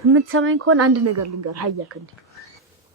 የምትሰማኝ ከሆነ አንድ ነገር ልንገር ሀያክ እንዴ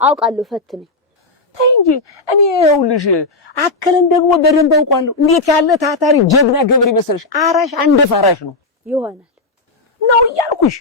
አውቃለሁ ፈትነኝ ተይ እንጂ እኔ ይኸውልሽ አከለን ደግሞ በደንብ አውቃለሁ እንዴት ያለ ታታሪ ጀግና ገበሬ መሰለሽ አራሽ አንድ ፈራሽ ነው ይሆናል ነው እያልኩሽ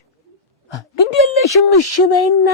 ግን የለሽም እሺ በይና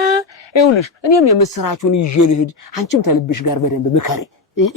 ይኸውልሽ እኔም የምስራቹን ይዤ ልሂድ አንቺም ተልብሽ ጋር በደንብ ምከሪ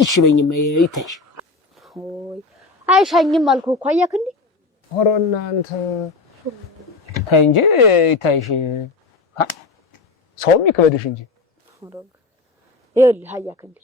እሺ በይኝማ ይታይሽ ሆይ አይሻኝም አልኩህ እኮ ሀያክ እንዴ ሆሮና አንተ ተይ እንጂ ይታይሽ ሰውም ይከበድሽ እንጂ ይኸውልህ ሀያክ እንዴ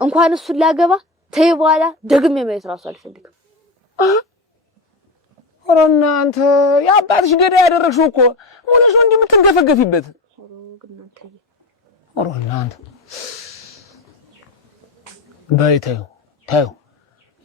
እንኳን እሱን ላገባ ተይ በኋላ ደግሜ ማየት ራሱ አልፈልግም ሆሮና አንተ ያባትሽ ገዳ ያደረግሽው እኮ ሞለሽ እንዴ የምትንገፈገፊበት ሆሮና አንተ ባይታዩ ታዩ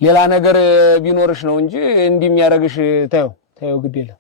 ሌላ ነገር ቢኖርሽ ነው እንጂ እንዲህ የሚያረግሽ ታዩ ግድ የለም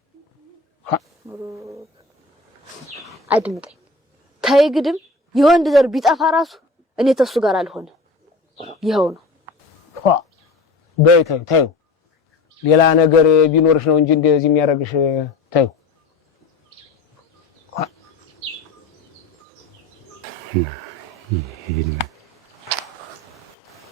አድምጠኝ ታይ ግድም የወንድ ዘር ቢጠፋ ራሱ እኔ ተሱ ጋር አልሆነ ይሄው ነው ታዩ ሌላ ነገር ቢኖርሽ ነው እንጂ እንደዚህ የሚያረግሽ ታዩ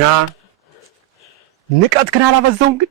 ና ንቀት ግን አላበዛውም ግን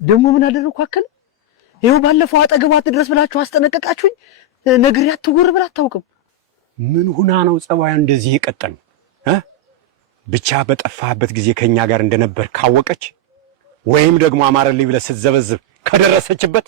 ደሞ ምን አደረኩ አከለ ይሄው ባለፈው አጠገቧት ድረስ ብላችሁ አስጠነቀቃችሁኝ ነግሪያት ትጎር ብላ አታውቅም ምን ሁና ነው ጸባዩ እንደዚህ ይቀጠል ብቻ በጠፋበት ጊዜ ከኛ ጋር እንደነበር ካወቀች ወይም ደግሞ አማረልኝ ብለ ስትዘበዝብ ከደረሰችበት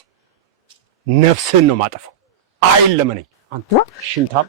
ነፍስን ነው ማጠፋው አይለመነኝ አንተ ሽንታም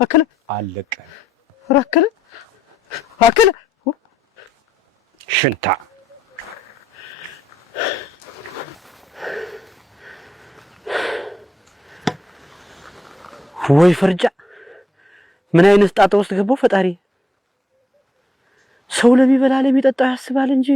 አከለ አለቀ አከለ ሽንታ ወይ ፈርጃ ምን አይነት ጣጣ ውስጥ ገባው ፈጣሪ ሰው ለሚበላ ለሚጠጣው ያስባል እንጂ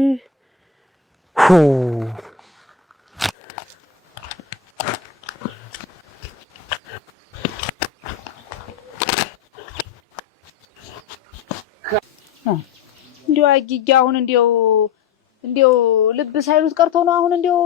እንዲው አጊጋ አሁን እንዲው ልብ ሳይሉት ቀርቶ ነው አሁን እንዲው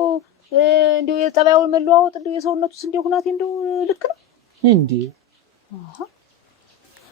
የጸባዩን መለዋወጥ እንዲው የሰውነቱስ እንዲው ሁናቴ እንዲው ልክ ነው እንዴ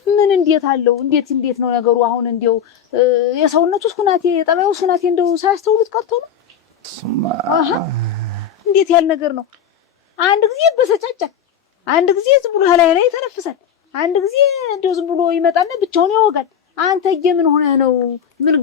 ምን እንዴት አለው እንዴት ነው ነገሩ አሁን እንዲው የሰውነቱስ ሁናቴ የጸባዩስ ሁናቴ እንዲው ሳያስተውሉት ቀርቶ ነው እንዴት ያለ ነገር ነው አንድ ጊዜ በሰጫጫ አንድ ጊዜ ዝም ብሎ ላይ ተነፍሳል አንድ ጊዜ እንዲው ዝም ብሎ ይመጣና ብቻውን ያወጋል አንተ የምን ሆነ ነው ምን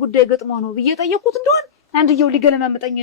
ጉዳይ ገጥሞ ነው ብዬ ጠየቁት እንደሆነ አንድየው ሊገለማመጠኝ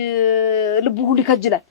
ልቡ ሁሉ ይከጅላል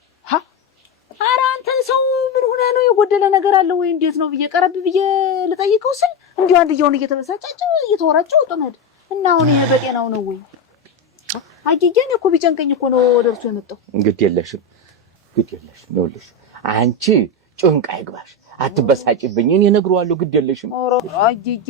ኧረ አንተ ሰው ምን ሆነ ነው የጎደለ ነገር አለ ወይ እንዴት ነው ብዬ ቀረብ ብዬ ልጠይቀው ስል እንዲው አንድየውን እየተበሳጨ እየተወራጨው ወጥመድ እና አሁን ይሄ በጤናው ነው ወይ አጊጌን እኮ ቢጨንቀኝ እኮ ነው ደርሶ የመጣው ግድ የለሽም ነውልሽ አንቺ ጭንቅ አይግባሽ አትበሳጭብኝ እኔ ነግረዋለሁ ግድ የለሽም አጊጋ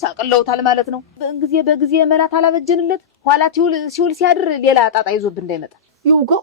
ሳቅለውታል ማለት ነው በጊዜ መላት አላበጀንለት ኋላ ሲውል ሲያድር ሌላ ጣጣ ይዞብን እንዳይመጣ ይውጋው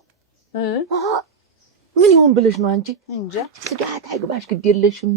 ምን ይሆን ብለሽ ነው አንቺ እንጃ ስጋት አይግባሽ ግድ የለሽም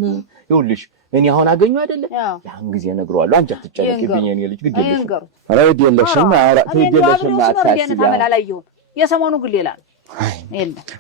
ይውልሽ እኔ አሁን አገኙ አይደለ ያን ጊዜ ነግረዋለሁ አንቺ አትጨነቂብኝ እኔ ልጅ ግድ የለሽም ኧረ ግድ የለሽም ግድ የለሽም አታስቢ የሰሞኑ ግን ሌላ ነው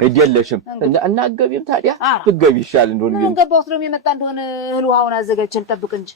ግድ የለሽም እና አገቢም ታዲያ ትገቢ ይሻል እንደሆነ ምን ገባው ስለምን የመጣ እንደሆነ እህል ውሃውን አዘጋጅተን ጠብቅ እንጂ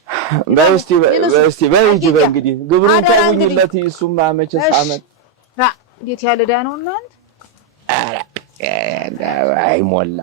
በስቲ በእንጂ በእንግዲህ ግብሩን ታውኝለት እሱማ መቼስ አመት እንዴት ያለ ዳ ነው እናንተ አይ ሞላ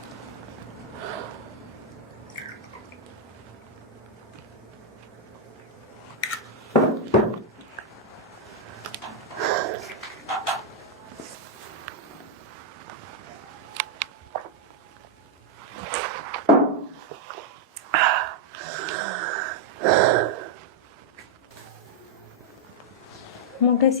ሞገሴ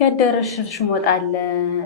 ያደረሽሽ ሞጣለ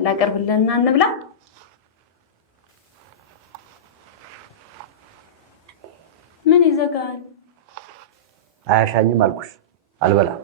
ላቀርብልህና እንብላ ምን ይዘጋል አያሻኝም አልኩሽ አልበላም።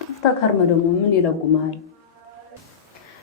ጠፍታ ከርመ ደግሞ ምን ይለጉማል?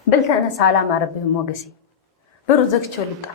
ብል ተነሳ አላማረብህም ሞገሴ። በሩ ዘግቼው ልውጣ።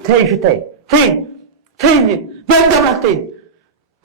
ተይሽ ተይ ተይ ተይ በእንደማል ተይ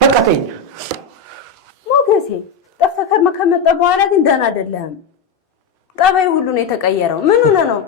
በቃ ተይ ሞገሴ። ጠፍታ ከርመ ከመጣ በኋላ ግን ደህና አይደለህም። ጠባይ ሁሉ ነው የተቀየረው። ምን ሆነ ነው?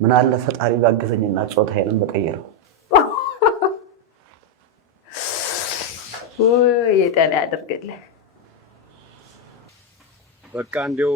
ምን አለ ፈጣሪ ባገዘኝና ጾታዬንም በቀየረው። ወይ የጤና ያድርግልህ። በቃ እንደው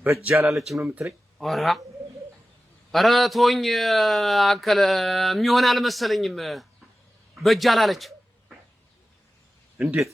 በእጅ አላለችም ነው የምትለኝ? ኧረ ተወኝ አከለ። የሚሆን አልመሰለኝም። በእጅ አላለችም። እንዴት?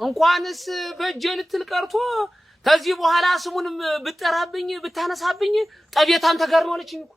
እንኳንስ በእጄ ልትል ቀርቶ ከዚህ በኋላ ስሙንም ብጠራብኝ ብታነሳብኝ ጠቤት አንተ ጋር ነው አለችኝ እኮ።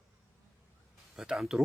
በጣም ጥሩ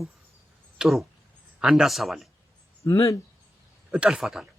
ጥሩ። አንድ ሐሳብ አለኝ። ምን? እጠልፋታለሁ።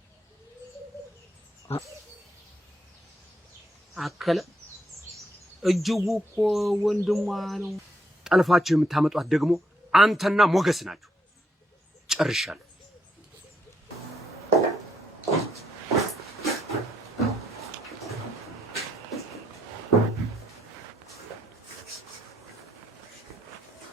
አከለ እጅጉ እኮ ወንድሟ ነው። ጠልፋችሁ የምታመጧት ደግሞ አንተና ሞገስ ናችሁ። ጨርሻለሁ።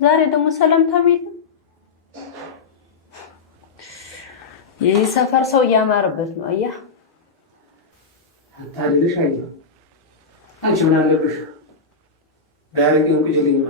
ዛሬ ደግሞ ሰላምታ ቢል ይህ ሰፈር ሰው እያማረበት ነው። አያ አታድልሽ። አያ አንቺ ምን አለብሽ? ዳርቂውን ቁጭልኝማ።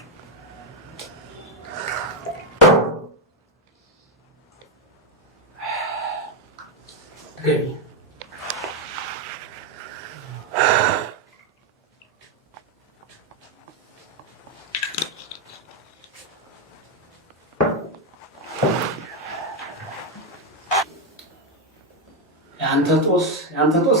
ያንተ ጦስ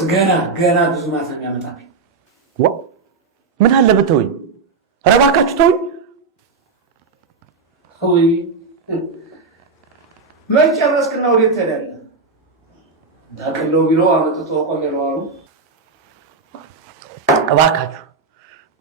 ገና ብዙ ማታ የሚያመጣብኝ። ምን አለ ብትውኝ? ኧረ እባካችሁ ተውኝ። ወይ መጨረስክና ወዴት ትሄዳለህ? ዳቅለው ቢሮ አመጥቶ ቆየለው አሉ።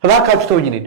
እባካችሁ ተውኝ። እኔን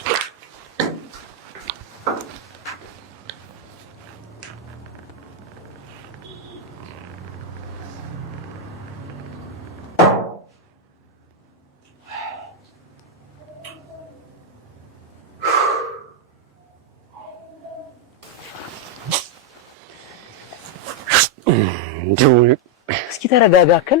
እስኪ ተረጋጋ። አከለ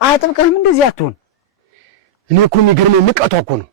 አጥብቀህም እንደዚህ አትሆን። እኔ እኮ የሚገርመኝ ንቀቷ እኮ ነው።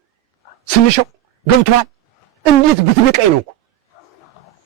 ስንሸው ገብቷል። እንዴት ብትንቀኝ ነው እኮ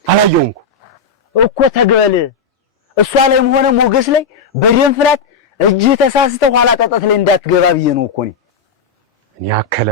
አላየውም እኮ ተግበል። እሷ ላይም ሆነ ሞገስ ላይ በደም ፍላት እጅህ ተሳስተህ ኋላ ጠጠት ላይ እንዳትገባ ብዬ ነው እኮ እኔ አከለ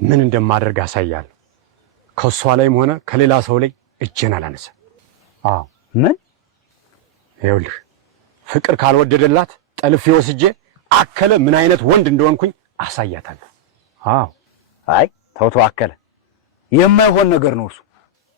ምን እንደማደርግ አሳያለሁ። ከሷ ላይም ሆነ ከሌላ ሰው ላይ እጄን አላነሳም። አዎ ምን ይኸውልህ ፍቅር ካልወደደላት ጠልፌ ወስጄ አከለ ምን አይነት ወንድ እንደሆንኩኝ አሳያታለሁ። አዎ አይ ተው አከለ፣ የማይሆን ነገር ነው እሱ።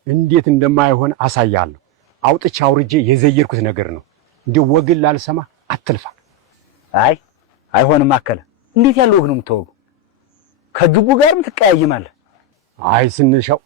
እንዴት እንደማይሆን አሳያለሁ። አውጥቼ አውርጄ የዘየርኩት ነገር ነው። እንዲሁ ወግን ላልሰማ አትልፋ። አይ አይሆንም አከለ። እንዴት ያለ ወግ ነው የምትወጉ? ከግቡ ጋርም ትቀያይማለህ። አይ ስንሻው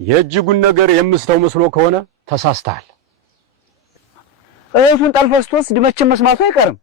የእጅጉን ነገር የምስተው መስሎ ከሆነ ተሳስተሃል። እሱን ጠልፈህ ስትወስድ መቼም መስማቱ አይቀርም።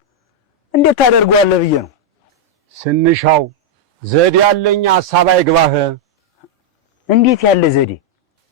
እንዴት ታደርገዋለህ ብዬ ነው። ስንሻው ዘዴ ያለኝ ሐሳብ አይግባህ። እንዴት ያለ ዘዴ?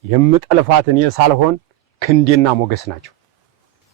የምጠልፋት እኔ ሳልሆን ክንዴና ሞገስ ናቸው።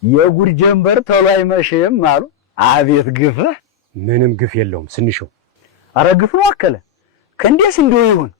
የጉድ ጀንበር ቶሎ አይመሽም አሉ። አቤት ግፍህ! ምንም ግፍ የለውም ስንሻው። አረ ግፍ ነው አከለ። ክንዴስ እንደው ይሁን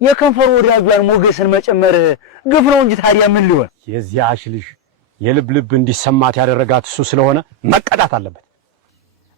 የከንፈር ወዳጇን ሞገስን መጨመር ግፍ ነው እንጂ ታዲያ ምን ሊሆን? የዚያ አሽልሽ የልብ ልብ እንዲሰማት ያደረጋት እሱ ስለሆነ መቀጣት አለበት።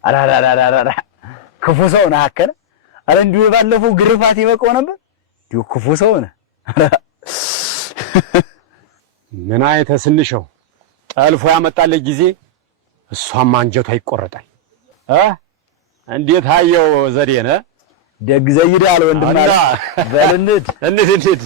አራራራራራ ክፉ ሰው ነህ አከለ። አረ እንዲሁ ባለፈው ግርፋት ይበቃው ነበር። እንዲሁ ክፉ ሰው ነህ። ምን አይተህ ስንሸው ጠልፎ ያመጣልህ ጊዜ እሷም አንጀቷ ይቆረጣል። እንዴት አየው ዘዴነ? ደግ ዘይዳል ወንድም አለ። በል እንሂድ።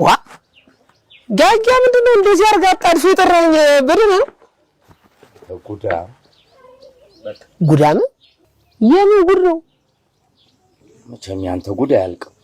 ዋ ጋጋ ምንድነው እንደዚህ አርጋ አጣድፎ የጠራኝ? በደህና ነው? ጉዳም የምን ጉድ ነው? መቼም ያንተ ጉድ አያልቅም።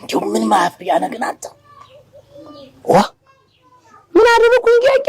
እንደው ምን ማፍሪያ ነገር አንተ? ዋ ምን አደረኩኝ ጋጋ?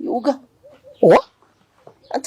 ይውጋ አንተ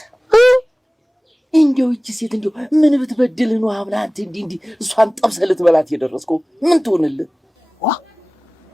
እንደው እቺ ሴት እንደው ምን ብትበድልህ ነው አሁን አንተ እንዲህ እሷን ጠብሰህ ልትበላት የደረስከው? ምን ትሆንልህ?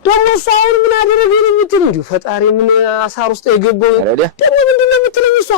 ደግሞ ሳውን ምን አደረገኝ ነው የምትል? እንዴ ፈጣሪ ምን አሳር ውስጥ የገባው ደግሞ ምንድነው የምትለኝ? እሷ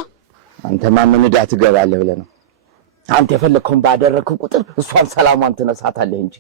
አንተ ማን ዕዳ ትገባለህ ብለህ ነው? አንተ የፈለከውን ባደረግክ ቁጥር እሷን ሰላሟን ትነሳታለህ እንጂ።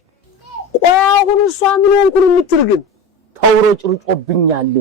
ቆይ አሁን እሷ ምን ሆንኩ ነው የምትል? ግን ተውሮጭርጮብኛል።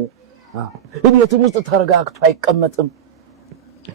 እቤትም ውስጥ ተረጋግቶ አይቀመጥም።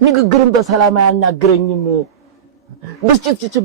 ንግግርም በሰላም አያናግረኝም።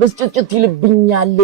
ብስጭት ይልብኛል።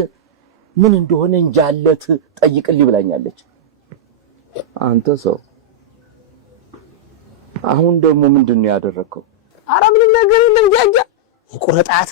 ምን እንደሆነ እንጃለት ጠይቅልኝ ብላኛለች። አንተ ሰው አሁን ደግሞ ምንድነው ያደረከው? ኧረ ምንም ነገር የለም ጃጃ ይቆረጣት።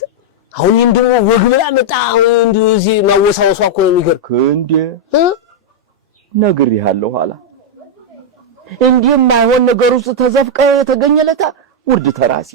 አሁን ይሄን ደግሞ ወግ ብላ መጣ። እንደዚህ ማወሳወሷ እኮ ነው የሚገርክ። እንዴ ነግሬሃለሁ ኋላ እንዲህ የማይሆን ነገር ውስጥ ተዘፍቀ የተገኘለታ ውርድ ተራሲ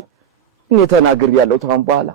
እኔ ተናግሬያለሁ። ታም በኋላ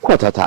ኮተታ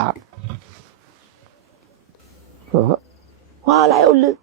ኋላ ይኸውልህ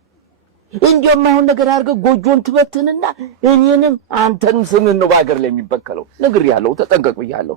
እንዲህ የማይሆን ነገር አድርገህ ጎጆን ትበትንና እኔንም አንተንም ስምን ነው በአገር ላይ የሚበከለው። ነግሬሃለሁ፣ ተጠንቀቅ ብያለሁ።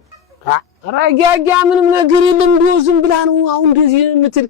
ረጋጋ ምንም ነገር የለም። እንደው ዝም ብላ ነው አሁን እንደዚህ የምትል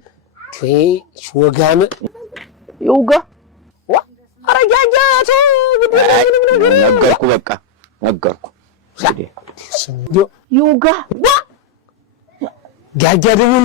ወጋም ይውጋ ረጋጋ ምንም ነገር ነገርኩ። በቃ ነገርኩ። ይውጋ ጋጋ ደግሞ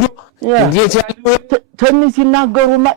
እንዴት ያለው ትንሽ ሲናገሩማ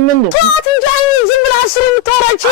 ምን ታት እንጂ ዝም ብላ አስር የምታወራች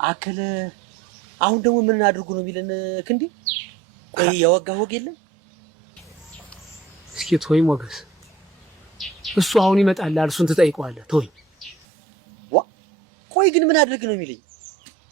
አከለ አሁን ደግሞ ምን አድርጉ ነው የሚለን? ክንዲ ቆይ ያወጋ ወግ የለም። እስኪ ተወኝ ሞገስ፣ እሱ አሁን ይመጣል። እሱን ትጠይቀዋለህ። ተወኝ። ቆይ ግን ምን አድርግ ነው የሚለኝ?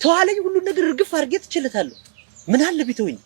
ተዋለኝ ሁሉን ነገር እርግፍ አድርጌ ትችልታለሁ። ምን አለ ቢተወኝ?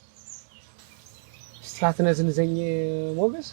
ሲያትነዝንዘኝ ሞገስ፣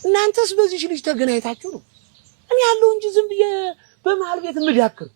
እናንተስ በዚህ ልጅ ተገናኝታችሁ ነው? እኔ ያለው እንጂ ዝም ብዬ በመሃል ቤት ምዳክር።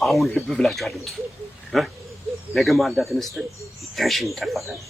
አሁን ልብ ብላችኋል እንዴ? ነገ ማልዳ ተነስተን ይታሽን ይጠፋታል።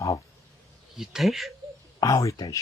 አዎ ይታይሽ? አዎ ይታይሽ።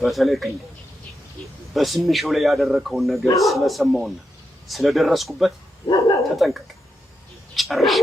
በተለይ ክንዴ በስንሽው ላይ ያደረከውን ነገር ስለሰማውና ስለደረስኩበት ተጠንቀቅ። ጨርሻ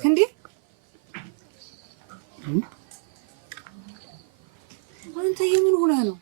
ክንዴ አንተ የምን ሆነህ ነው?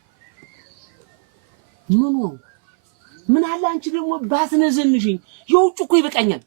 ምን አለ አንቺ ደግሞ ባትነዘንሽኝ። የውጭ እኮ ይበቃኛል።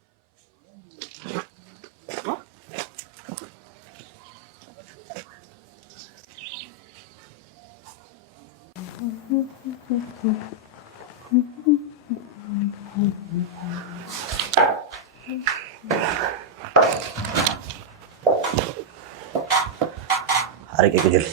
አረቄ ግድል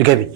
ድገቢኝ።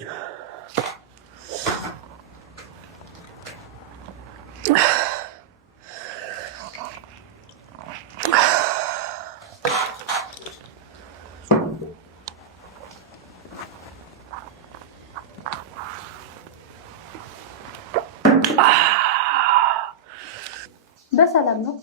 በሰላም ነው?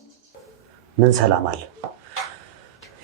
ምን ሰላም አለ?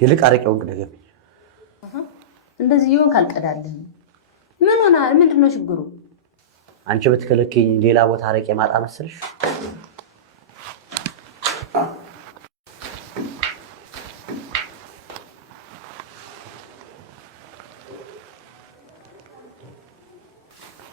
ይልቅ አረቄውን ድገቢኝ። እንደዚህ ይሆን ካልቀዳልህ ምን ሆነ? ምንድነው ችግሩ? አንቺ ብትከለከኝ ሌላ ቦታ አረቄ ማጣ መስልሽ?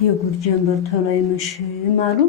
የጉድ ጀንበር ቶሎ አይመሽም አሉ።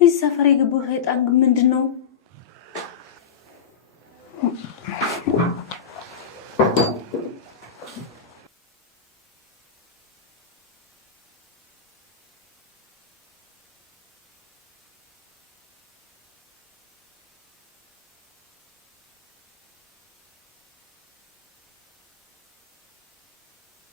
እዚህ ሰፈር የገባው ሰይጣን ግን ምንድነው?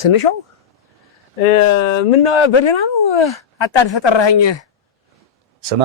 ስንሻው ምን ነው በደህና ነው? አጣድፈ ጠራኸኝ? ስማ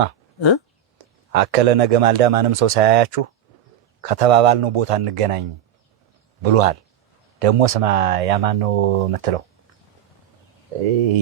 አከለ ነገ ማልዳ ማንም ሰው ሳያያችሁ ከተባባልነው ቦታ እንገናኝ ብሏል። ደግሞ ስማ ያማን ነው የምትለው?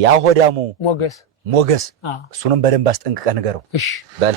ያው ሆዳሙ ሞገስ እሱንም በደንብ አስጠንቅቀህ ንገረው። እሺ በል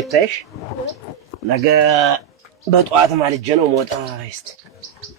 ይታይሽ ነገ በጧት ማልጄ ነው ሞጣ። እስቲ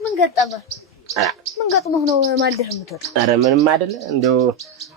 ምን ገጠመ? ምን ገጥሞህ ነው ማልደህ የምትወጣ? ኧረ ምንም አይደለ። እንደው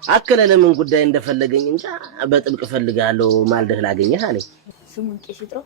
አከለ ለምን ጉዳይ እንደፈለገኝ እንጃ በጥብቅ ፈልጋለሁ ማልደህ ላገኘህ አለኝ። ስሙን ቄስ ይጥራው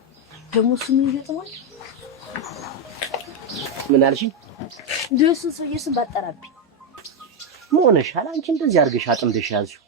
ደግሞ ስሙን ይገጥማል። ምን አልሽኝ? እንደሱ ሰውዬ ስም ባጠራብኝ ምን ሆነሻል አንቺ? እንደዚህ አድርገሽ አጥምደሽ ያዝሽው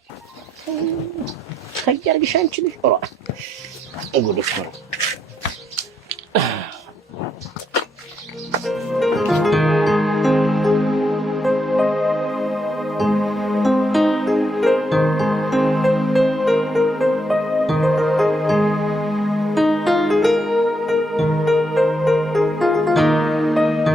ታያርግሽ አንቺ ልጅ ኦራ ጉድ እኮ ነው።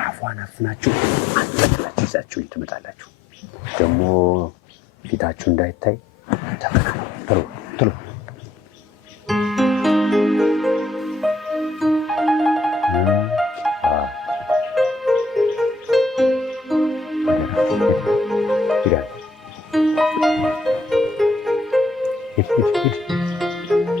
አፏን አፍናችሁ አጥላችሁ ይዛችሁ ትመጣላችሁ። ደግሞ ፊታችሁ እንዳይታይ ቶሎ ቶሎ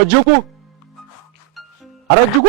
እጅጉ ኧረ እጅጉ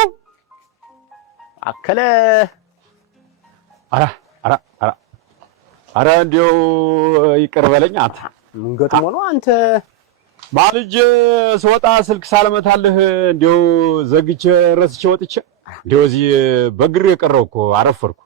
አከለ ኧረ እንደው ይቅር በለኝ አንተ። ምን ገጥሞ ነው አንተ? ማልጄ ስወጣ ስልክ ሳልመታልህ እንደው ዘግቼ ረስቼ ወጥቼ እንደው እዚህ በግሬ የቀረው እኮ አረፈርኩ።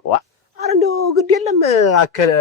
ኧረ እንደው ግድ የለም አከለ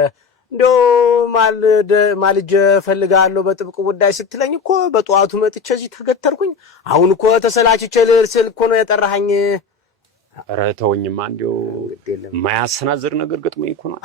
እንደው ማልጄ እፈልግሃለሁ በጥብቅ ጉዳይ ስትለኝ እኮ በጠዋቱ መጥቼ እዚህ ተገተርኩኝ። አሁን እኮ ተሰላችቼ ልስል እኮ ነው የጠራኸኝ። ኧረ ተወኝማ እንደው የማያሰናዝር ነገር ገጥሞኝ እኮ ነው።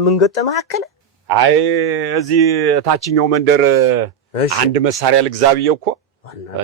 ምን ገጠመህ አከለ? አይ እዚህ ታችኛው መንደር አንድ መሳሪያ ልግዛ ብዬ እኮ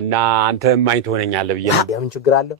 እና አንተ ማኝ ትሆነኛለህ ብዬ ነው። ምን ችግር አለው?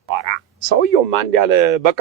ሰውየውም አንድ ያለ በቃ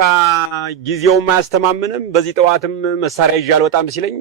ጊዜውም አያስተማምንም። በዚህ ጠዋትም መሳሪያ ይዤ አልወጣም ሲለኝ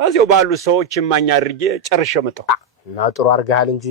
እዚያው ባሉት ሰዎች ማኝ አድርጌ ጨርሼ መጣሁ። እና ጥሩ አድርገሃል እንጂ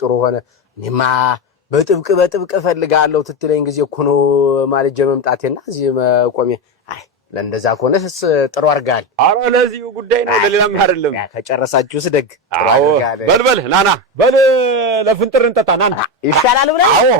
ጥሩ ሆነ። እኔማ በጥብቅ እፈልግሃለሁ ትትለኝ ጊዜ እኮ ነው ማልጄ መምጣቴና እዚህ መቆሜ። አይ ለእንደዛ ከሆነስ ጥሩ አድርገሃል። ኧረ ለዚህ ጉዳይ ነው ለሌላም አይደለም። ከጨረሳችሁስ ደግ ጥሩ አድርገሃል። በል ናና በል ለፍንጥር እንጠጣ ናና ይሻላል ብለህ? አዎ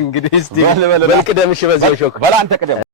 እንግዲህ እስቲ በል ቅደም። እሺ በዚያው ሾክ በል አንተ ቅደም።